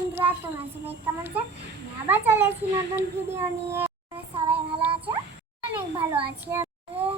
বন্ধুরা, তোমরা সবাই কেমন আছো? আমি আবার চলে এসেছি নতুন ভিডিও নিয়ে। সবাই ভালো আছো? অনেক ভালো আছি।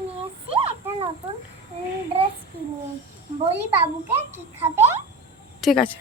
নিয়ে এসেছি একটা নতুন ড্রেস কিনে। বলি বাবুকে কি খাবে? ঠিক আছে।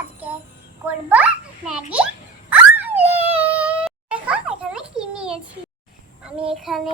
আজকে করব ম্যাগি অমলেট। দেখো এখানে কি নিয়েছি। আমি এখানে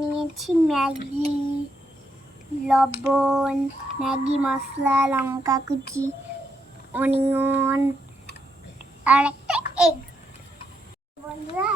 নিয়েছি ম্যাগি, লবণ, ম্যাগি মশলা, লঙ্কা কুচি, অনিয়ন আর একটা এগ। বন্ধুরা,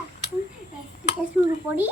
রেসিপিটা শুরু করি।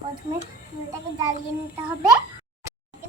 প্রথমে চুলটাকে জ্বালিয়ে নিতে হবে।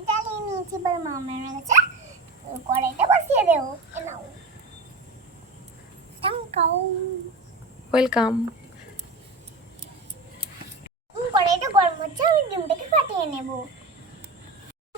জ্বালিয়ে নিয়েছি, এবার মামের কাছে কড়াইটা বসিয়ে দেবো। নাও, ওয়েলকাম। কড়াইটা গরম হচ্ছে, আমি ডিমটাকে ফাটিয়ে নেব।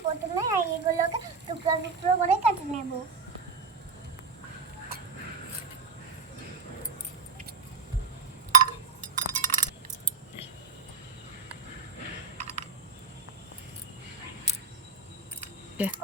প্রথমে এগুলোকে টুকরো টুকরো করে কেটে নেব।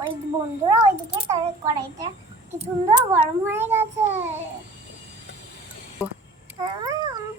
ওই বন্ধুরা, ওইদিকে তার কড়াইটা কি সুন্দর গরম হয়ে গেছে।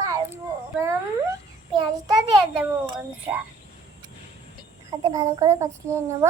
পারবো। পেঁয়াজটা দিয়ে দেবো বন্ধুরা। হাতে ভালো করে কচলিয়ে নেব।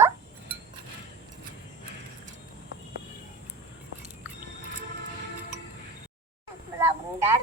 লবণটার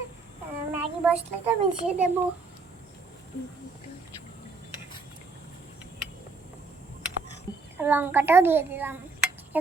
ম্যাগি মশলাটা মিশিয়ে দেব। লঙ্কাটাও দিয়ে দিলাম।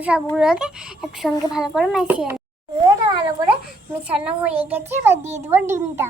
সবগুলোকে একসঙ্গে ভালো করে মিশিয়ে নেব। এটা ভালো করে মেশানো হয়ে গেছে, এবার দিয়ে দেবো ডিমটা।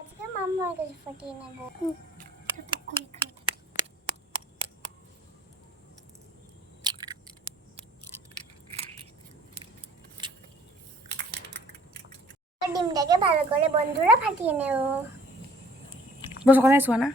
আজকে মাম্মার কাছে ফাটিয়ে নেব। ডিমটাকে ভালো করে বন্ধুরা ফাটিয়ে নেব। বস ওখানে শোয়া না।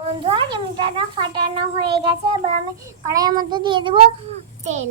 বন্ধুরা, ডিমটা ফাটানো হয়ে গেছে, এবার আমি কড়াইয়ের মধ্যে দিয়ে দেবো তেল।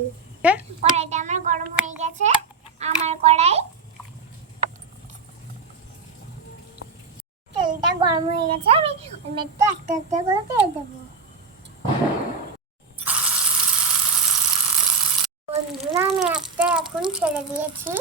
কড়াইটা আমার গরম হয়ে গেছে। আমার কড়াই তেলটা গরম হয়ে গেছে, আমি ওর মধ্যে একটা একটা করে তেল দেবো। বন্ধুরা, আমি একটা এখন ছেড়ে দিয়েছি।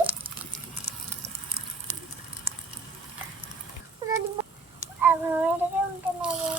এখন এটাকে উল্টে নেবো।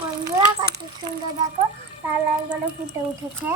বন্ধুরা, কত সুন্দর দেখো লাল লাল করে ফুটে উঠেছে।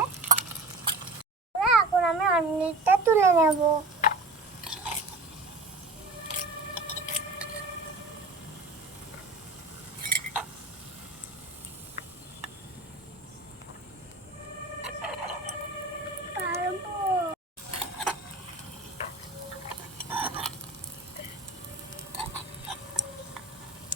এখন আমি অমলেটটা তুলে নেব।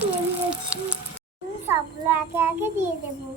দিয়ে দিয়েছি, সবগুলো একে একে দিয়ে দেবো।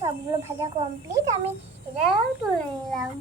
সবগুলো ভাজা কমপ্লিট, আমি এটাও তুলে নিলাম।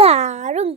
দারুণ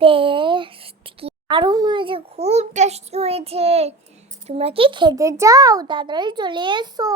টেস্টি, দারুণ হয়েছে, খুব টেস্টি হয়েছে। তোমরা কি খেতে চাও? তাড়াতাড়ি চলে এসো।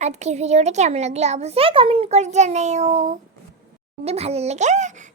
আজকে ভিডিওটা কেমন লাগলো অবশ্যই কমেন্ট করে জানাও। যদি ভালো লাগে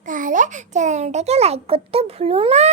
তাহলে চ্যানেলটাকে লাইক করতে ভুলো না।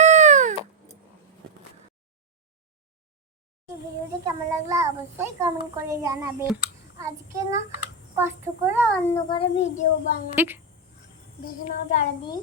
ভিডিওটা কেমন লাগলো অবশ্যই কমেন্ট করে জানাবে। আজকে না কষ্ট করে অন্ধকারে ভিডিও বানাই। দেখে নাও চারিদিক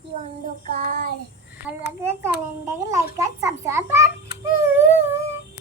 কি অন্ধকার। ভালো লাগলে চ্যানেলটাকে লাইক আর সাবস্ক্রাইব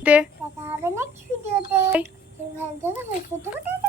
দেখা হবে নেক্সট ভিডিওতে। ভালো থেকো, সুস্থ থেকো।